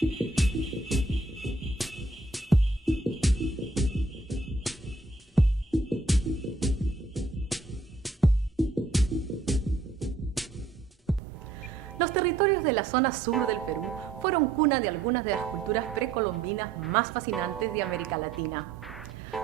Los territorios de la zona sur del Perú fueron cuna de algunas de las culturas precolombinas más fascinantes de América Latina.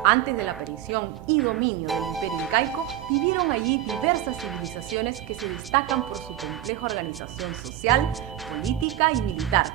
Antes de la aparición y dominio del Imperio Incaico, vivieron allí diversas civilizaciones que se destacan por su compleja organización social, política y militar,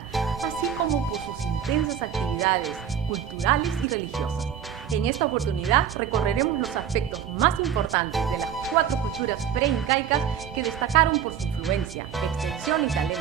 así como por sus intensas actividades culturales y religiosas. En esta oportunidad recorreremos los aspectos más importantes de las 4 culturas pre-incaicas que destacaron por su influencia, extensión y talento,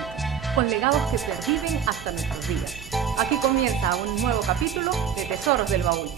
con legados que perviven hasta nuestros días. Aquí comienza un nuevo capítulo de Tesoros del Baúl.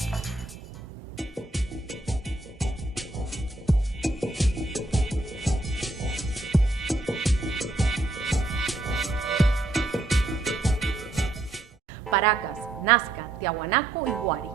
Paracas, Nazca, Tiahuanaco y Huari,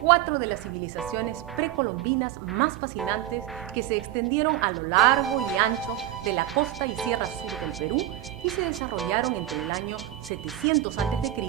4 de las civilizaciones precolombinas más fascinantes que se extendieron a lo largo y ancho de la costa y sierra sur del Perú y se desarrollaron entre el año 700 a.C.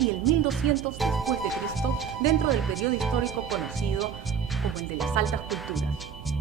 y el 1200 después de Cristo dentro del periodo histórico conocido como el de las altas culturas,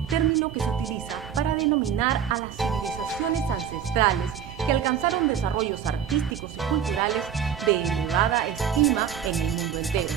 término que se utiliza para denominar a las civilizaciones ancestrales que alcanzaron desarrollos artísticos y culturales de elevada estima en el mundo entero.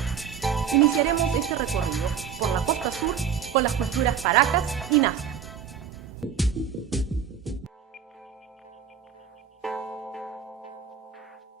Iniciaremos este recorrido por la costa sur con las culturas Paracas y Nazca.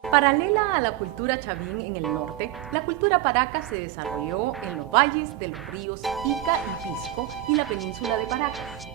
Paralela a la cultura chavín en el norte, la cultura Paracas se desarrolló en los valles de los ríos Ica y Pisco y la península de Paracas,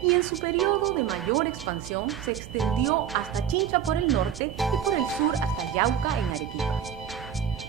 y en su periodo de mayor expansión se extendió hasta Chincha por el norte y por el sur hasta Yauca en Arequipa.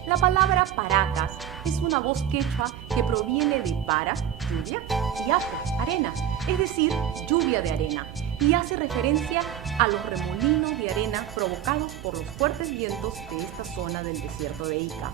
La palabra Paracas es una voz quechua que proviene de para, lluvia, y aco, arena, es decir, lluvia de arena, y hace referencia a los remolinos de arena provocados por los fuertes vientos de esta zona del desierto de Ica.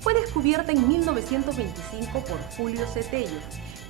Fue descubierta en 1925 por Julio Cetello,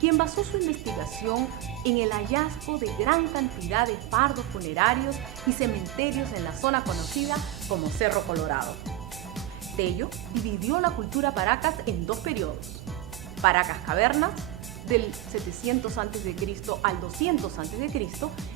quien basó su investigación en el hallazgo de gran cantidad de fardos funerarios y cementerios en la zona conocida como Cerro Colorado. Tello dividió la cultura Paracas en 2 periodos: Paracas Cavernas, del 700 a.C. al 200 a.C.,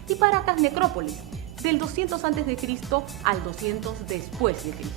y Paracas Necrópolis, del 200 a.C. al 200 después de Cristo.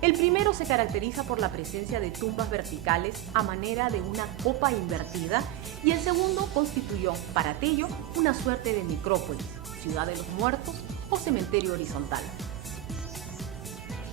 El primero se caracteriza por la presencia de tumbas verticales a manera de una copa invertida, y el segundo constituyó para Tello una suerte de necrópolis, ciudad de los muertos o cementerio horizontal.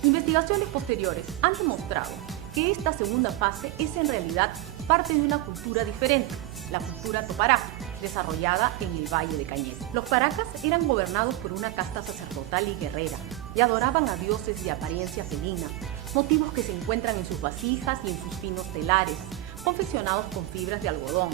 Investigaciones posteriores han demostrado que esta segunda fase es en realidad parte de una cultura diferente, la cultura topará, desarrollada en el Valle de Cañete. Los Paracas eran gobernados por una casta sacerdotal y guerrera, y adoraban a dioses de apariencia felina, motivos que se encuentran en sus vasijas y en sus finos telares, confeccionados con fibras de algodón,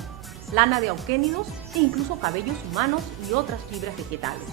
lana de auquénidos e incluso cabellos humanos y otras fibras vegetales.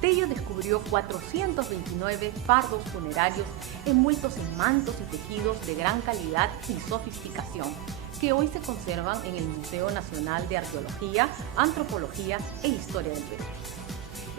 Tello descubrió 429 fardos funerarios envueltos en mantos y tejidos de gran calidad y sofisticación, que hoy se conservan en el Museo Nacional de Arqueología, Antropología e Historia del Perú.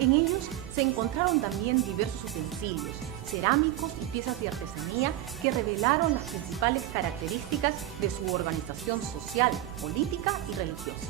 En ellos se encontraron también diversos utensilios, cerámicos y piezas de artesanía que revelaron las principales características de su organización social, política y religiosa.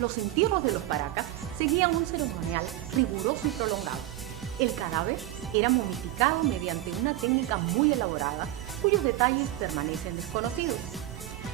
Los entierros de los Paracas seguían un ceremonial riguroso y prolongado. El cadáver era momificado mediante una técnica muy elaborada, cuyos detalles permanecen desconocidos.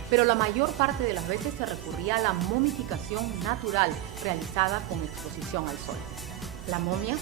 Pero la mayor parte de las veces se recurría a la momificación natural realizada con exposición al sol. La momia,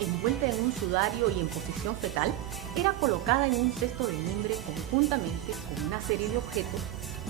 envuelta en un sudario y en posición fetal, era colocada en un cesto de mimbre conjuntamente con una serie de objetos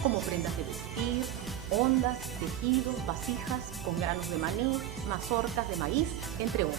como prendas de vestir, ondas, tejidos, vasijas con granos de maní, mazorcas de maíz, entre otros,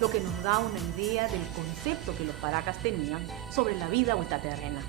lo que nos da una idea del concepto que los Paracas tenían sobre la vida ultraterrena.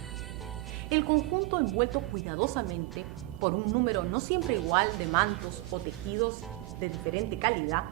El conjunto, envuelto cuidadosamente por un número no siempre igual de mantos o tejidos de diferente calidad,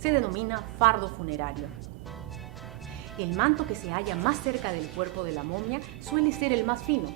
se denomina fardo funerario. El manto que se halla más cerca del cuerpo de la momia suele ser el más fino,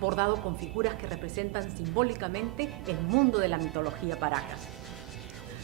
bordado con figuras que representan simbólicamente el mundo de la mitología Paracas.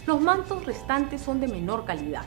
Los mantos restantes son de menor calidad.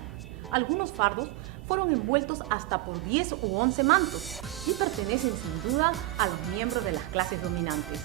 Algunos fardos fueron envueltos hasta por 10 u 11 mantos y pertenecen sin duda a los miembros de las clases dominantes.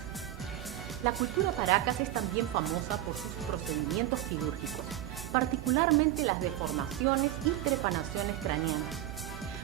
La cultura Paracas es también famosa por sus procedimientos quirúrgicos, particularmente las deformaciones y trepanaciones craneanas.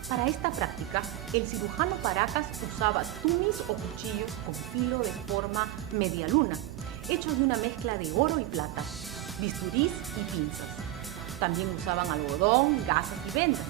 Para esta práctica, el cirujano Paracas usaba tumis o cuchillos con filo de forma media luna, hechos de una mezcla de oro y plata, bisturís y pinzas. También usaban algodón, gasas y vendas.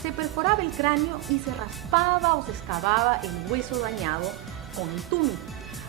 Se perforaba el cráneo y se raspaba o se excavaba el hueso dañado con el tumi,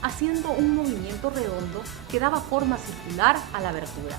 haciendo un movimiento redondo que daba forma circular a la abertura.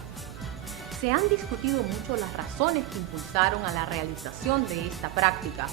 Se han discutido mucho las razones que impulsaron a la realización de esta práctica.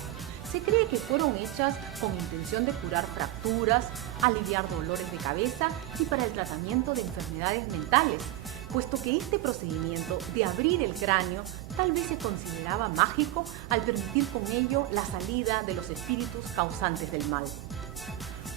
Se cree que fueron hechas con intención de curar fracturas, aliviar dolores de cabeza y para el tratamiento de enfermedades mentales, puesto que este procedimiento de abrir el cráneo tal vez se consideraba mágico al permitir con ello la salida de los espíritus causantes del mal.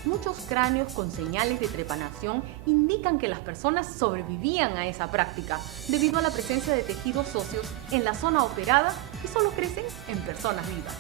Muchos cráneos con señales de trepanación indican que las personas sobrevivían a esa práctica debido a la presencia de tejidos óseos en la zona operada y solo crecen en personas vivas.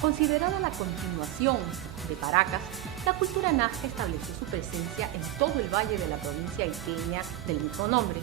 Considerada la continuación de Paracas, la cultura nazca estableció su presencia en todo el valle de la provincia iqueña del mismo nombre,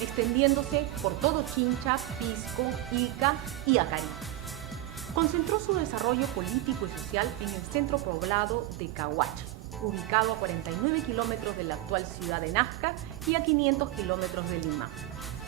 extendiéndose por todo Chincha, Pisco, Ica y Acarí. Concentró su desarrollo político y social en el centro poblado de Cahuachas, ubicado a 49 kilómetros de la actual ciudad de Nazca y a 500 kilómetros de Lima.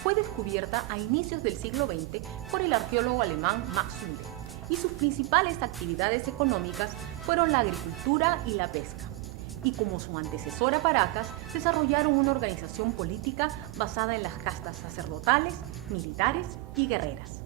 Fue descubierta a inicios del siglo XX por el arqueólogo alemán Max Uhle, y sus principales actividades económicas fueron la agricultura y la pesca. Y como su antecesora Paracas, desarrollaron una organización política basada en las castas sacerdotales, militares y guerreras.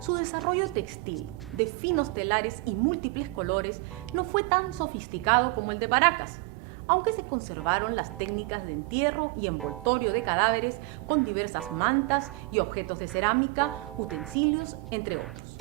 Su desarrollo textil, de finos telares y múltiples colores, no fue tan sofisticado como el de Paracas, aunque se conservaron las técnicas de entierro y envoltorio de cadáveres con diversas mantas y objetos de cerámica, utensilios, entre otros.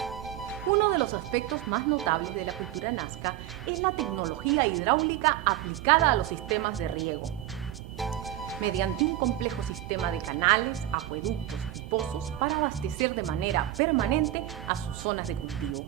Uno de los aspectos más notables de la cultura nazca es la tecnología hidráulica aplicada a los sistemas de riego. Mediante un complejo sistema de canales, acueductos y pozos para abastecer de manera permanente a sus zonas de cultivo.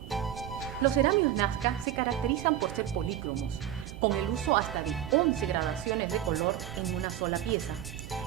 Los cerámicos nazca se caracterizan por ser polícromos, con el uso hasta de 11 gradaciones de color en una sola pieza,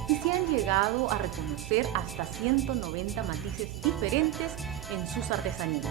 y se han llegado a reconocer hasta 190 matices diferentes en sus artesanías.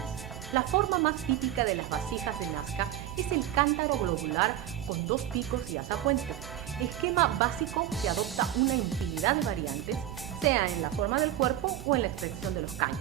La forma más típica de las vasijas de Nazca es el cántaro globular con 2 picos y azapuente, esquema básico que adopta una infinidad de variantes, sea en la forma del cuerpo o en la expresión de los caños.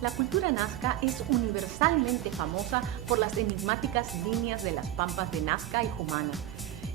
La cultura nazca es universalmente famosa por las enigmáticas líneas de las pampas de Nazca y Jumana,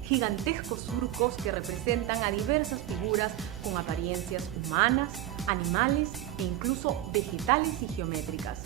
gigantescos surcos que representan a diversas figuras con apariencias humanas, animales e incluso vegetales y geométricas.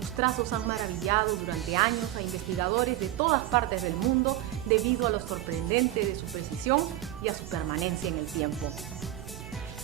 Sus trazos han maravillado durante años a investigadores de todas partes del mundo debido a lo sorprendente de su precisión y a su permanencia en el tiempo.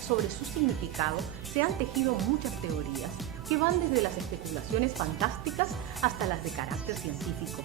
Sobre su significado se han tejido muchas teorías que van desde las especulaciones fantásticas hasta las de carácter científico.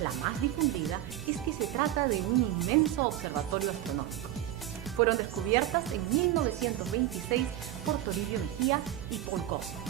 La más difundida es que se trata de un inmenso observatorio astronómico. Fueron descubiertas en 1926 por Toribio Mejía y Paul Cosmo.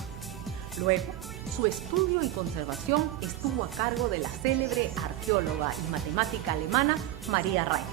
Luego, su estudio y conservación estuvo a cargo de la célebre arqueóloga y matemática alemana Maria Reiche.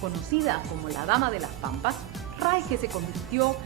Conocida como la Dama de las Pampas, Reiche se convirtió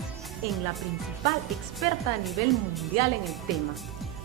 en la principal experta a nivel mundial en el tema,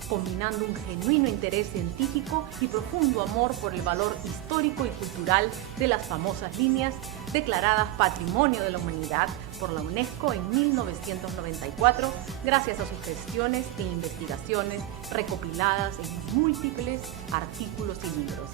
combinando un genuino interés científico y profundo amor por el valor histórico y cultural de las famosas líneas declaradas Patrimonio de la Humanidad por la UNESCO en 1994, gracias a sus gestiones e investigaciones recopiladas en múltiples artículos y libros.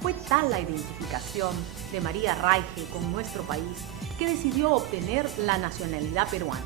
Fue tal la identificación de Maria Reiche con nuestro país que decidió obtener la nacionalidad peruana.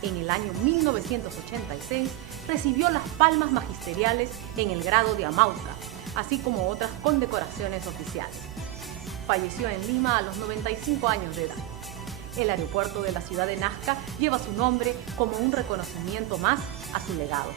En el año 1986 recibió las palmas magisteriales en el grado de Amauta, así como otras condecoraciones oficiales. Falleció en Lima a los 95 años de edad. El aeropuerto de la ciudad de Nazca lleva su nombre como un reconocimiento más a su legado.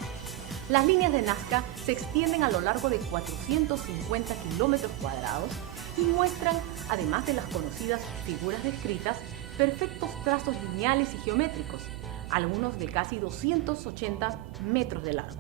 Las líneas de Nazca se extienden a lo largo de 450 kilómetros cuadrados y muestran, además de las conocidas figuras descritas, perfectos trazos lineales y geométricos, algunos de casi 280 metros de largo.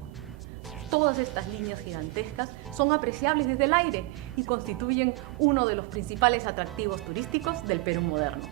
Todas estas líneas gigantescas son apreciables desde el aire y constituyen uno de los principales atractivos turísticos del Perú moderno.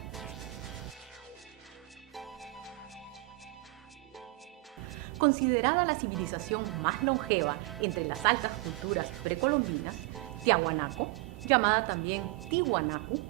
Considerada la civilización más longeva entre las altas culturas precolombinas, Tiahuanaco, llamada también Tiwanaku,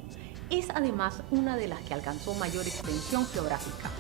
es además una de las que alcanzó mayor extensión geográfica,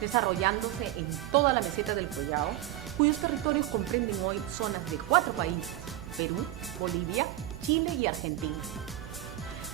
desarrollándose en toda la meseta del Collao, cuyos territorios comprenden hoy zonas de 4 países: Perú, Bolivia, Chile y Argentina.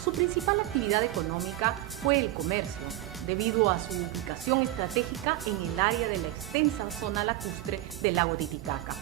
Su principal actividad económica fue el comercio, debido a su ubicación estratégica en el área de la extensa zona lacustre del lago Titicaca.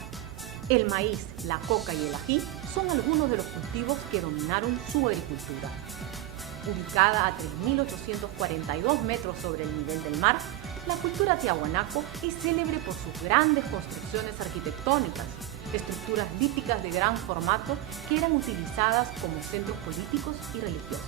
El maíz, la coca y el ají son algunos de los cultivos que dominaron su agricultura. Ubicada a 3.842 metros sobre el nivel del mar, la cultura Tiahuanaco es célebre por sus grandes construcciones arquitectónicas, estructuras líticas de gran formato que eran utilizadas como centros políticos y religiosos.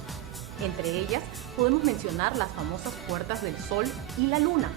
Entre ellas podemos mencionar las famosas Puertas del Sol y la Luna,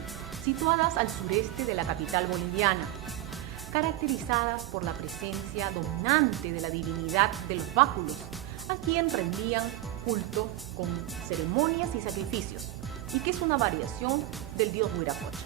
situadas al sureste de la capital boliviana, caracterizadas por la presencia dominante de la divinidad de los báculos, a quien rendían culto con ceremonias y sacrificios, y que es una variación del dios Huiracocha.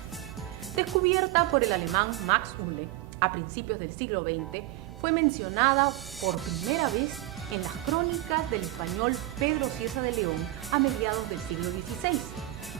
Descubierta por el alemán Max Uhle a principios del siglo XX, fue mencionada por primera vez en las crónicas del español Pedro Cieza de León a mediados del siglo XVI,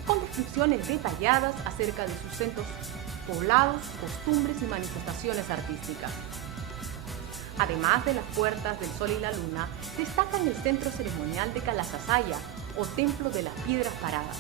con descripciones detalladas acerca de sus centros poblados, costumbres y manifestaciones artísticas. Además de las Puertas del Sol y la Luna, destacan el centro ceremonial de Calasasaya, o Templo de las Piedras Paradas,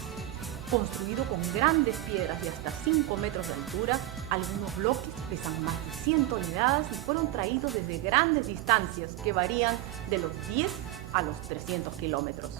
construido con grandes piedras de hasta 5 metros de altura. Algunos bloques pesan más de 100 toneladas y fueron traídos desde grandes distancias que varían de los 10 a los 300 kilómetros.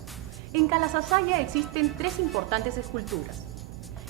En Calasasaya existen 3 importantes esculturas: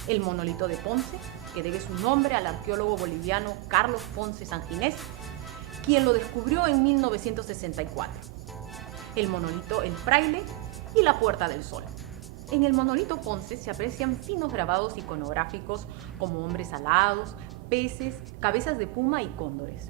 el monolito de Ponce, que debe su nombre al arqueólogo boliviano Carlos Ponce Sanginés, quien lo descubrió en 1964, el monolito El Fraile y la Puerta del Sol. En el monolito Ponce se aprecian finos grabados iconográficos como hombres alados, peces, cabezas de puma y cóndores.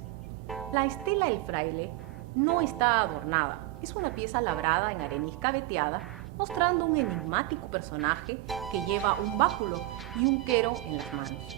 La estela El Fraile no está adornada, es una pieza labrada en arenisca veteada, mostrando un enigmático personaje que lleva un báculo y un quero en las manos.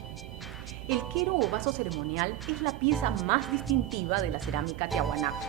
El quero o vaso ceremonial es la pieza más distintiva de la cerámica tiahuanaco,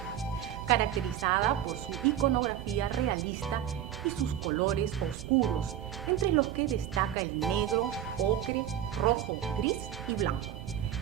caracterizada por su iconografía realista y sus colores oscuros, entre los que destaca el negro, ocre, rojo, gris y blanco.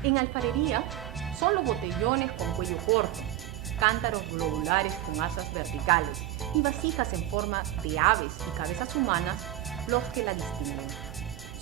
En alfarería son los botellones con cuello corto, cántaros globulares con asas verticales y vasijas en forma de aves y cabezas humanas los que la distinguen.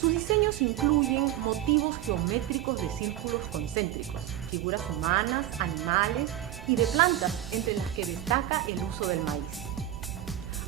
Sus diseños incluyen motivos geométricos de círculos concéntricos, figuras humanas, animales y de plantas, entre las que destaca el uso del maíz.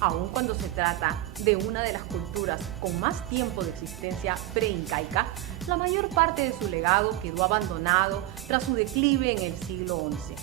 Aun cuando se trata de una de las culturas con más tiempo de existencia pre-incaica, la mayor parte de su legado quedó abandonado tras su declive en el siglo XI.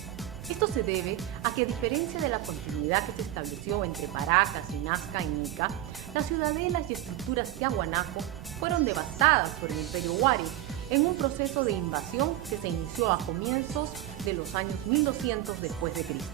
Esto se debe a que, a diferencia de la continuidad que se estableció entre Paracas y Nazca en Ica, las ciudadelas y estructuras tiahuanaco fueron devastadas por el Imperio Huari en un proceso de invasión que se inició a comienzos de los años 1200 después de Cristo.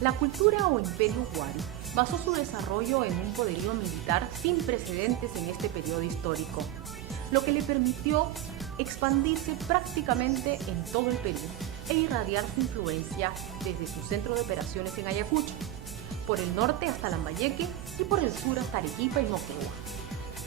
La cultura o imperio Huari basó su desarrollo en un poderío militar sin precedentes en este periodo histórico, lo que le permitió expandirse prácticamente en todo el Perú e irradiar su influencia desde su centro de operaciones en Ayacucho, por el norte hasta Lambayeque y por el sur hasta Arequipa y Moquegua.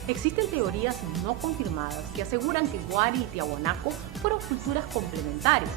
Existen teorías no confirmadas que aseguran que Huari y Tiahuanaco fueron culturas complementarias.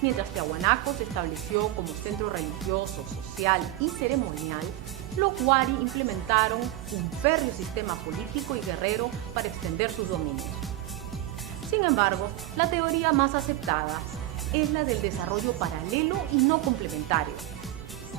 Mientras Tiahuanaco se estableció como centro religioso, social y ceremonial, los Huari implementaron un férreo sistema político y guerrero para extender sus dominios. Sin embargo, la teoría más aceptada es la del desarrollo paralelo y no complementario.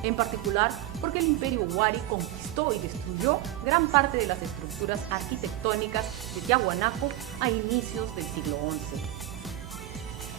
En particular, porque el Imperio Huari conquistó y destruyó gran parte de las estructuras arquitectónicas de Tiahuanaco a inicios del siglo XI.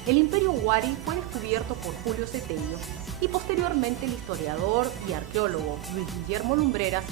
El Imperio Huari fue descubierto por Julio Cetello y posteriormente el historiador y arqueólogo Luis Guillermo Lumbreras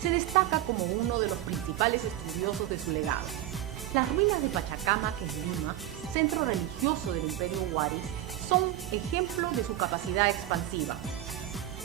se destaca como uno de los principales estudiosos de su legado. Las ruinas de Pachacamac en Lima, centro religioso del Imperio Huari, son ejemplo de su capacidad expansiva.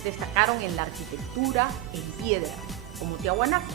Destacaron en la arquitectura en piedra, como Tiahuanaco,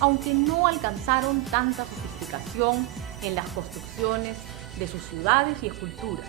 aunque no alcanzaron tanta sofisticación en las construcciones de sus ciudades y esculturas.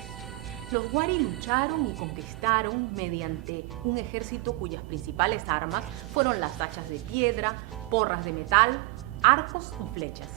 Los Huari lucharon y conquistaron mediante un ejército cuyas principales armas fueron las hachas de piedra, porras de metal, arcos y flechas.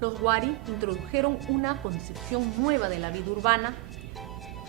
Los Huari introdujeron una concepción nueva de la vida urbana,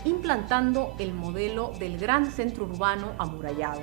implantando el modelo del gran centro urbano amurallado.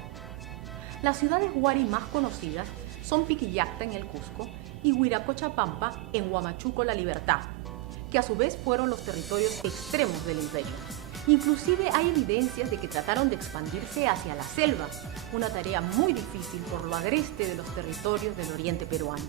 Las ciudades Huari más conocidas son Piquillacta en el Cusco y Huiracocha-Pampa en Huamachuco La Libertad, que a su vez fueron los territorios extremos del imperio. Inclusive hay evidencias de que trataron de expandirse hacia la selva, una tarea muy difícil por lo agreste de los territorios del oriente peruano.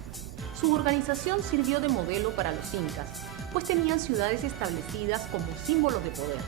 Su organización sirvió de modelo para los incas, pues tenían ciudades establecidas como símbolos de poder,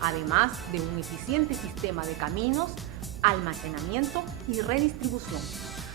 además de un eficiente sistema de caminos, almacenamiento y redistribución.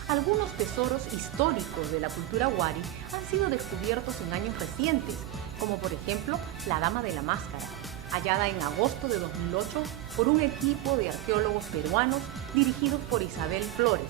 Algunos tesoros históricos de la cultura Huari han sido descubiertos en años recientes, como por ejemplo la Dama de la Máscara, hallada en agosto de 2008 por un equipo de arqueólogos peruanos dirigidos por Isabel Flores,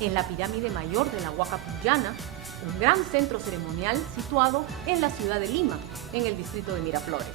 en la pirámide mayor de la Huaca Puyana, un gran centro ceremonial situado en la ciudad de Lima, en el distrito de Miraflores.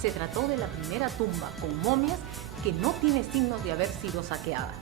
Se trató de la primera tumba con momias que no tiene signos de haber sido saqueada.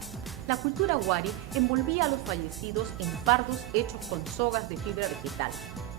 La cultura Huari envolvía a los fallecidos en fardos hechos con sogas de fibra vegetal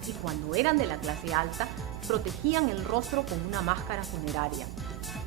y cuando eran de la clase alta, protegían el rostro con una máscara funeraria.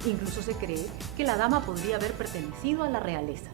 Incluso se cree que la dama podría haber pertenecido a la realeza.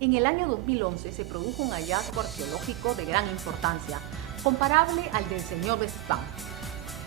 En el año 2011 se produjo un hallazgo arqueológico de gran importancia, comparable al del señor Vespán.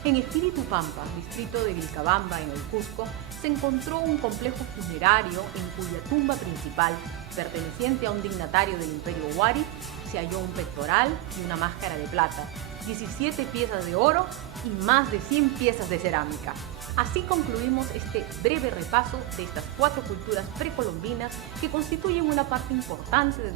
En Espíritu Pampa, distrito de Vilcabamba, en el Cusco, se encontró un complejo funerario en cuya tumba principal, perteneciente a un dignatario del Imperio Huari, se halló un pectoral y una máscara de plata, 17 piezas de oro y más de 100 piezas de cerámica. Así concluimos este breve repaso de estas 4 culturas precolombinas que constituyen una parte importante del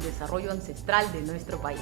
desarrollo ancestral de nuestro país.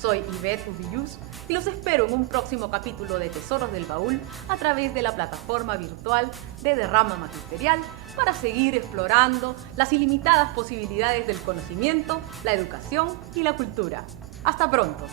Soy Ivette Ubillus y los espero en un próximo capítulo de Tesoros del Baúl a través de la plataforma virtual de Derrama Magisterial para seguir explorando las ilimitadas posibilidades del conocimiento, la educación y la cultura. ¡Hasta pronto!